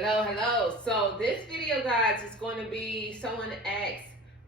Hello, hello. So this video, guys, is going to be someone asked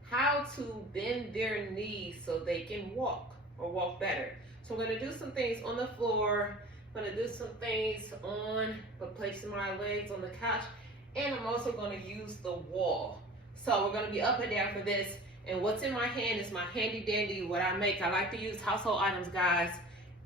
how to bend their knees so they can walk or walk better. So I'm going to do some things on the floor. I'm going to do some things on placing my legs on the couch, and I'm also going to use the wall. So we're going to be up and down for this. And what's in my hand is my handy dandy, what I make. I like to use household items, guys.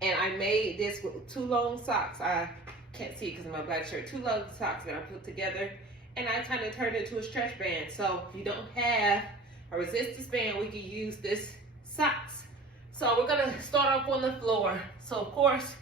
And I made this with 2 long socks. I can't see because of my black shirt. 2 long socks that I put together, and I kind of turned it into a stretch band. So if you don't have a resistance band, we can use this socks. So we're gonna start off on the floor. So of course,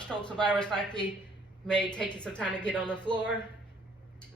stroke survivors likely may take you some time to get on the floor.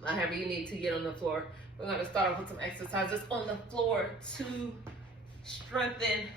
However you need to get on the floor. We're gonna start off with some exercises on the floor to strengthen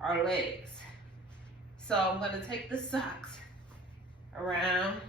our legs. So I'm gonna take the socks around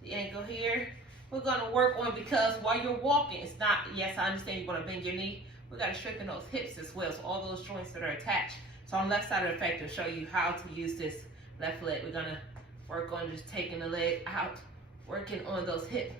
the ankle here. We're gonna work on, because while you're walking, it's not, yes, I understand you're gonna bend your knee. We gotta strengthen those hips as well, so all those joints that are attached. So on the left side of the effect, to show you how to use this left leg. We're gonna work on just taking the leg out, working on those hip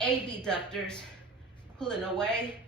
abductors, pulling away.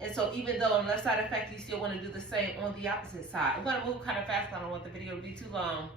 And so even though on the left side effect, you still wanna do the same on the opposite side. I'm gonna move kind of fast, I don't want the video to be too long.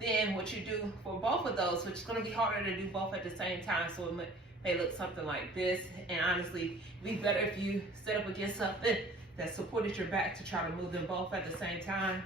Then what you do for both of those, which is going to be harder to do both at the same time, so it may look something like this. And honestly, it'd be better if you set up against something that supported your back to try to move them both at the same time,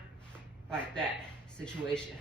like that situation.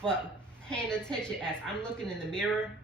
But paying attention as I'm looking in the mirror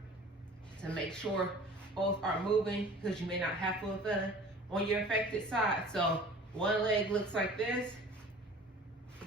to make sure both are moving, because you may not have full feeling on your affected side. So one leg looks like this,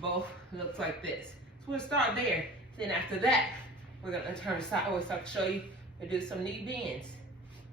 both looks like this. So we'll start there. Then after that, we're gonna turn the side. I always like to show you to do some knee bends.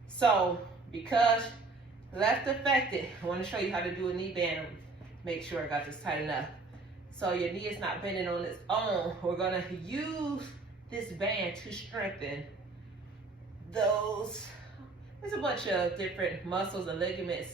So because left affected, I want to show you how to do a knee bend. Make sure I got this tight enough. So your knee is not bending on its own. We're gonna use this band to strengthen those. There's a bunch of different muscles and ligaments.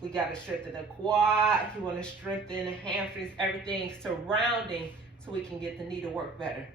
We gotta strengthen the quad. You wanna strengthen the hamstrings, everything surrounding, so we can get the knee to work better.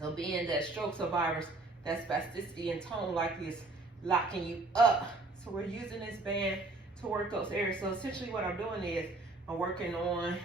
So being that stroke survivors, that spasticity and tone likely is locking you up. So we're using this band to work those areas. So essentially what I'm doing is I'm working on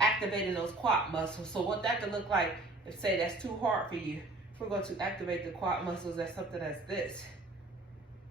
activating those quad muscles. So what that could look like, if say that's too hard for you, we're going to activate the quad muscles. That's something that's this.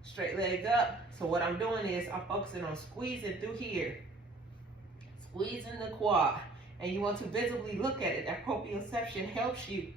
Straight leg up. So what I'm doing is I'm focusing on squeezing through here. Squeezing the quad. And you want to visibly look at it. That proprioception helps you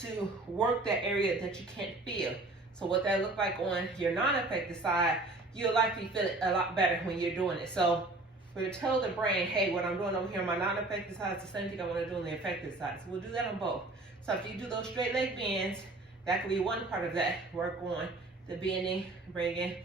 to work that area that you can't feel. So what that look like on your non-affected side, you'll likely feel it a lot better when you're doing it. So we'll tell the brain, hey, what I'm doing over here on my non-affected side is the same thing I want to do on the affected side. So we'll do that on both. So if you do those straight leg bends, that could be one part of that. Work on the bending, bringing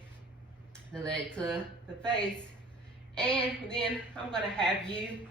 the leg to the face. And then I'm going to have you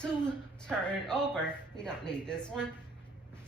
to turn over. We don't need this one.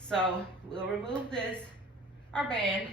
So we'll remove this, our band.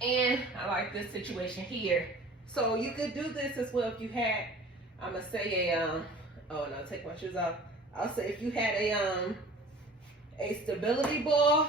And I like this situation here. So you could do this as well if you had, I'm gonna say oh no, take my shoes off. I'll say if you had a stability ball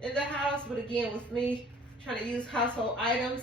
in the house, but again with me trying to use household items,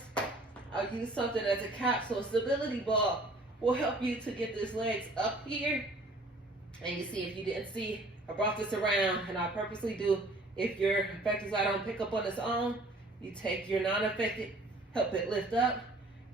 I'll use something as a cap. So a stability ball will help you to get these legs up here. And you see, if you didn't see, I brought this around, and I purposely do. If your affected side don't pick up on its own, you take your non-affected, help it lift up,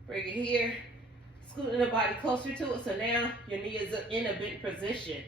bring it here, scooting the body closer to it. So now your knee is in a bent position.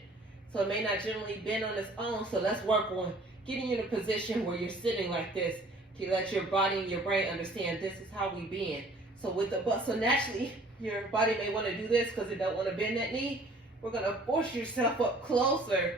So it may not generally bend on its own. So let's work on getting you in a position where you're sitting like this to let your body and your brain understand this is how we bend. So with the butt, so naturally your body may want to do this because it don't want to bend that knee. We're going to force yourself up closer.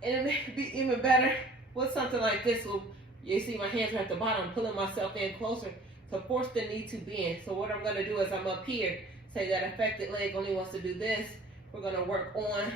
And it may be even better with something like this. So you see my hands are at the bottom, pulling myself in closer to force the knee to bend. So what I'm going to do is I'm up here. Say that affected leg only wants to do this. We're going to work on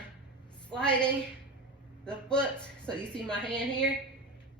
sliding the foot. So you see my hand here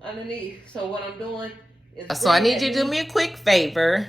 underneath. So what I'm doing is... So I need you to do me a quick favor.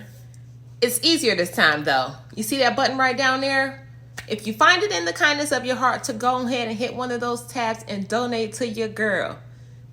It's easier this time though. You see that button right down there? If you find it in the kindness of your heart to go ahead and hit one of those tabs and donate to your girl,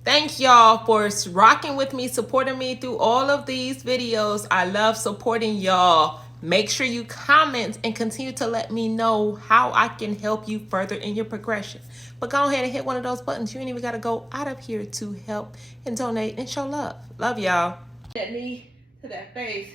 Thank y'all for rocking with me, supporting me through all of these videos. I love supporting y'all. Make sure you comment and continue to let me know how I can help you further in your progression. But go ahead and hit one of those buttons. You ain't even got to go out of here to help and donate and show love. Love y'all. That knee to that face,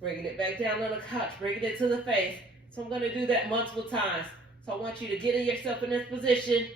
bringing it back down on the couch, bringing it to the face. So I'm going to do that multiple times. So I want you to get yourself in this position,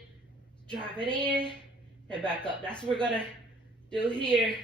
drive it in, and back up. That's what we're going to do here.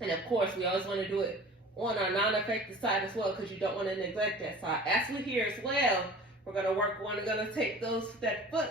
And of course, we always want to do it on our non-effective side as well, because you don't want to neglect that side. As we here as well, we're going to work on, we're going to take that foot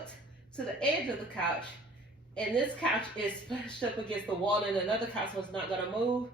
to the edge of the couch. And this couch is splashed up against the wall, and another couch was not going to move.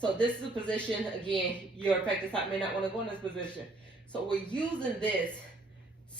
So this is a position, again, your effective side may not want to go in this position. So we're using this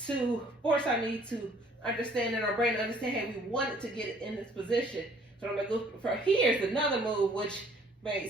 to force our knee to understand, in our brain to understand, hey, we wanted to get it in this position. So I'm going to go for here's another move, which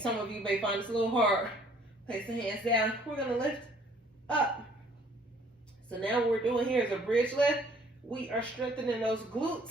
some of you may find this a little hard. Place the hands down. We're going to lift up. So now what we're doing here is a bridge lift. We are strengthening those glutes,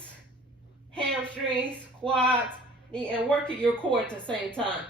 hamstrings, quads, knee, and working your core at the same time.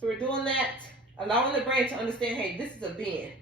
So we're doing that, allowing the brain to understand, hey, this is a bend.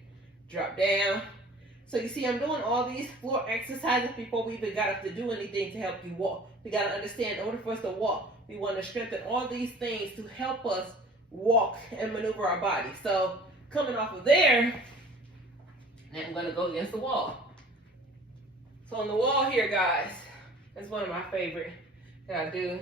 Drop down. So you see, I'm doing all these floor exercises before we even got up to do anything to help you walk. We got to understand, in order for us to walk, we want to strengthen all these things to help us walk and maneuver our body. So coming off of there, now I'm going to go against the wall. So on the wall here, guys, that's one of my favorite that I do.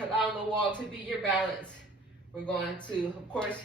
Allowing the wall to be your balance. We're going to, of course,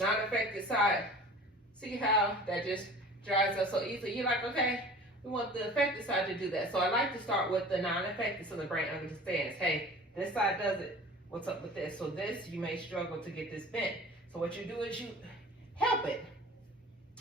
non-effective side. See how that just drives us so easily. You're like, okay, we want the effective side to do that. So I like to start with the non-effective so the brain understands, hey, this side does it. What's up with this? So this, you may struggle to get this bent. So what you do is you help it.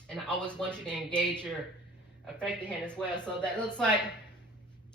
And I always want you to engage your effective hand as well. So that looks like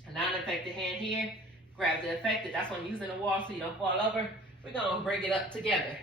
a non-effective hand here. Grab the effective. That's when I'm using the wall so you don't fall over. We're going to bring it up together.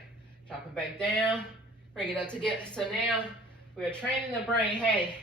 Drop it back down. Bring it up together. So now we're training the brain, hey,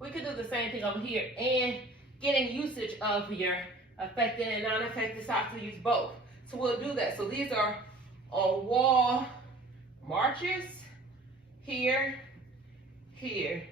we could do the same thing over here and getting usage of your effective and non-effective side to use both. So we'll do that. So these are on wall marches here, here.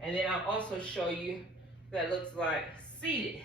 And then I'll also show you that looks like seated.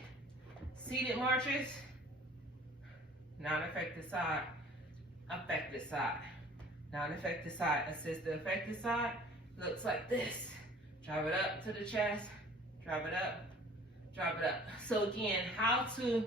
Seated marches, non-effective side, effective side. Non-effective side assists the effective side. Looks like this. Drive it up to the chest, drive it up, drive it up. So again, how to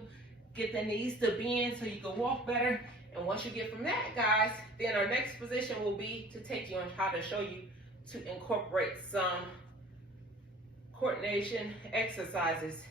get the knees to bend so you can walk better. And once you get from that, guys, then our next position will be to take you on how to show you to incorporate some coordination exercises,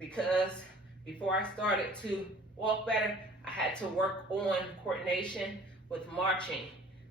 because before I started to walk better, I had to work on coordination with marching.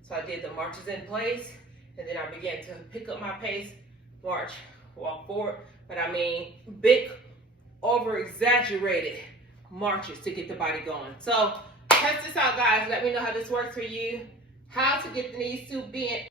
So I did the marches in place, and then I began to pick up my pace, march, walk forward. But I mean, big, over-exaggerated marches to get the body going. So test this out, guys. Let me know how this works for you. How to get the knees to bend.